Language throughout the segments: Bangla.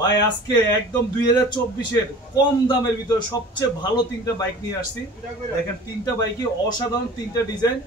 ভাই আজকে একদম 2024 কম দামের ভিতরে সবচেয়ে ভালো তিনটা বাইক নিয়ে আসছি। দেখেন তিনটা বাইকই অসাধারণ, তিনটা ডিজাইন।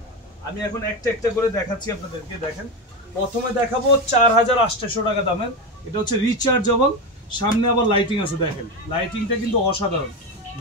আমি এখন একটা একটা করে দেখাচ্ছি আপনাদেরকে। দেখেন প্রথমে দেখাবো 4800 টাকা দামের, এটা হচ্ছে রিচার্জেবল, সামনে আবার লাইটিং আছে। দেখেন লাইটিংটা কিন্তু অসাধারণ।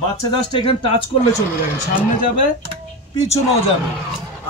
বাচ্চা জাস্ট এখানে টাচ করলে চলবে। দেখেন সামনে যাবে, পিছনেও যাবে,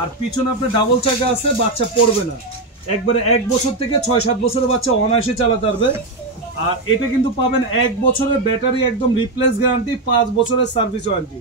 আর পিছনে আপনার ডাবল চাকা আছে, বাচ্চা পড়বে না। একবারে 1 বছর থেকে 6-7 বছরের বাচ্চা অনায়াসে চালাতে পারবে। আর এটা কিন্তু পাবেন 1 বছরের ব্যাটারি একদম রিপ্লেস গ্যারান্টি, 5 বছরের সার্ভিস ওয়ারেন্টি।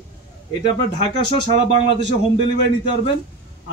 এটা আপনার ঢাকা সহ সারা বাংলাদেশে হোম ডেলিভারি নিতে পারবেন।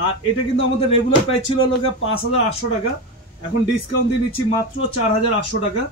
আর এটা কিন্তু আমাদের রেগুলার প্রাইস ছিল 5800 টাকা, এখন ডিসকাউন্ট দিয়ে নিচ্ছি মাত্র 4800 টাকা।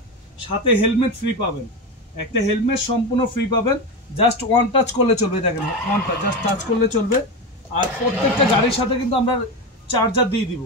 সাথে হেলমেট ফ্রি পাবেন, একটা হেলমেট সম্পূর্ণ ফ্রি পাবেন। জাস্ট ওয়ান টাচ করলে চলবে। দেখেন ওয়ান টাচ, জাস্ট টাচ করলে চলবে। আর প্রত্যেকটা গাড়ির সাথে কিন্তু আমরা চার্জার দিয়ে দিব,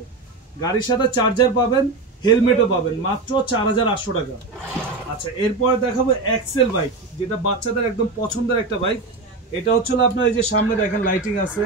গাড়ির সাথে চার্জার পাবেন, হেলমেটও পাবেন, মাত্র 4800 টাকা। আচ্ছা এরপরে দেখাবো এক্সেল বাইক, যেটা বাচ্চাদের একদম পছন্দের একটা বাইক। এটা হচ্ছে আপনার এই যে সামনে দেখেন লাইটিং আছে,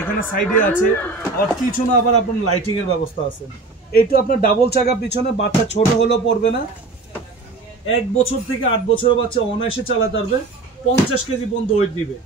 এখানে সাইডে আছে, আর পিছনে আবার আপনার লাইটিং এর ব্যবস্থা আছে। এটা আপনার ডাবল চাকা, পিছনে বাচ্চা ছোট হলেও পড়বে না। 1 বছর থেকে 8 বছরের বাচ্চা অনায়াসে চালাতে পারবে, 50 কেজি পর্যন্ত ওয়েট দিবে।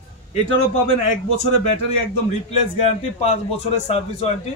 এটারও পাবেন 1 বছরের ব্যাটারি একদম রিপ্লেস গ্যারান্টি, 5 বছরের সার্ভিস ওয়ারেন্টি।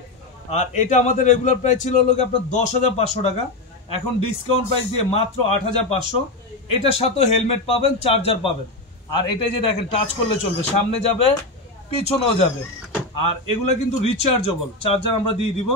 আর এটা আমাদের রেগুলার প্রাইস ছিল আপনার 10,500 টাকা, এখন ডিসকাউন্ট প্রাইস দিয়ে মাত্র 8,500। এটার সাথে হেলমেট পাবেন, চার্জার পাবেন। আর এটা যে দেখেন টাচ করলে চলবে, সামনে যাবে, পিছনেও যাবে। আর এগুলো কিন্তু রিচার্জেবল, চার্জার আমরা দিয়ে দিব।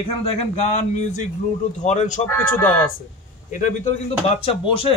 এখানে দেখেন গান, মিউজিক, ব্লুটুথ, হরেন সবকিছু দেওয়া আছে। এটার ভিতরে কিন্তু বাচ্চা বসে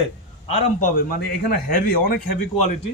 আরাম পাবে, মানে এখানে হেভি, অনেক হেভি কোয়ালিটি।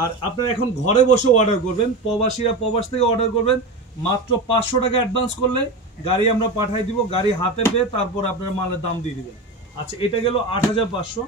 আর আপনারা এখন ঘরে বসে অর্ডার করবেন, প্রবাসীরা প্রবাস থেকে অর্ডার করবেন, মাত্র 500 টাকা অ্যাডভান্স করলে গাড়ি আমরা পাঠাই দিব, গাড়ি হাতে পেয়ে তারপর আপনার মালের দাম দিয়ে দিবেন। আচ্ছা এটা গেল 8500।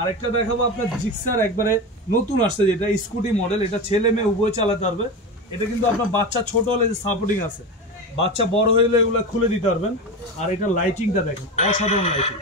আরেকটা দেখাবো আপনার জিক্সার, একবারে নতুন আসছে, যেটা স্কুটি মডেল। এটা ছেলে মেয়ে উভয় চালাতে পারবে। এটা কিন্তু আপনার বাচ্চা ছোট হলে যে সাপোর্টিং আছে, বাচ্চা বড় হয়ে গেলে এগুলো খুলে দিতে পারবেন। আর এটা লাইটিংটা দেখেন, অসাধারণ লাইটিং,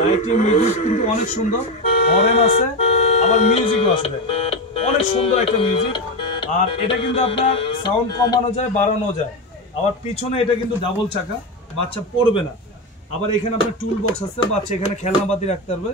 লাইটিং মিউজিক কিন্তু অনেক সুন্দর, হরেন আছে, আবার মিউজিকও আছে। দেখেন অনেক সুন্দর একটা মিউজিক। আর এটা কিন্তু আপনার সাউন্ড কমানো যায়, বাড়ানো যায়। আবার পিছনে এটা কিন্তু ডাবল চাকা, বাচ্চা পড়বে না। আবার এখানে আপনার টুল বক্স আছে, বাচ্চা এখানে খেলনাপাতি রাখতে পারবে।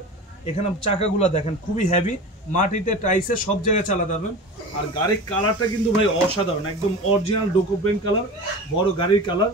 এখানে চাকাগুলো দেখেন খুবই হেভি, মাটিতে টাইসে সব জায়গায় চালাতে পারবেন। আর গাড়ির কালারটা কিন্তু ভাই অসাধারণ, একদম অরিজিনাল ডকুমেন্ট কালার, বড় গাড়ির কালার।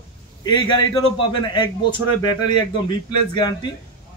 এই গাড়িটারও পাবেন 1 বছরের ব্যাটারি একদম রিপ্লেস গ্যারান্টি,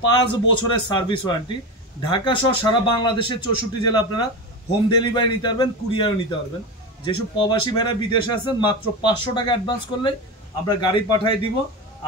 5 বছরের সার্ভিস ওয়ারেন্টি। ঢাকা সহ সারা বাংলাদেশের 64 জেলা আপনারা হোম ডেলিভারি নিতে পারবেন, কুরিয়ারও নিতে পারবেন। যেসব প্রবাসী ভাইরা বিদেশে আছেন, মাত্র 500 টাকা অ্যাডভান্স করলে আমরা গাড়ি পাঠিয়ে দিব,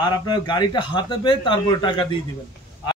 আর আপনার গাড়িটা হাতে পেয়ে তারপরে টাকা দিয়ে দিবেন।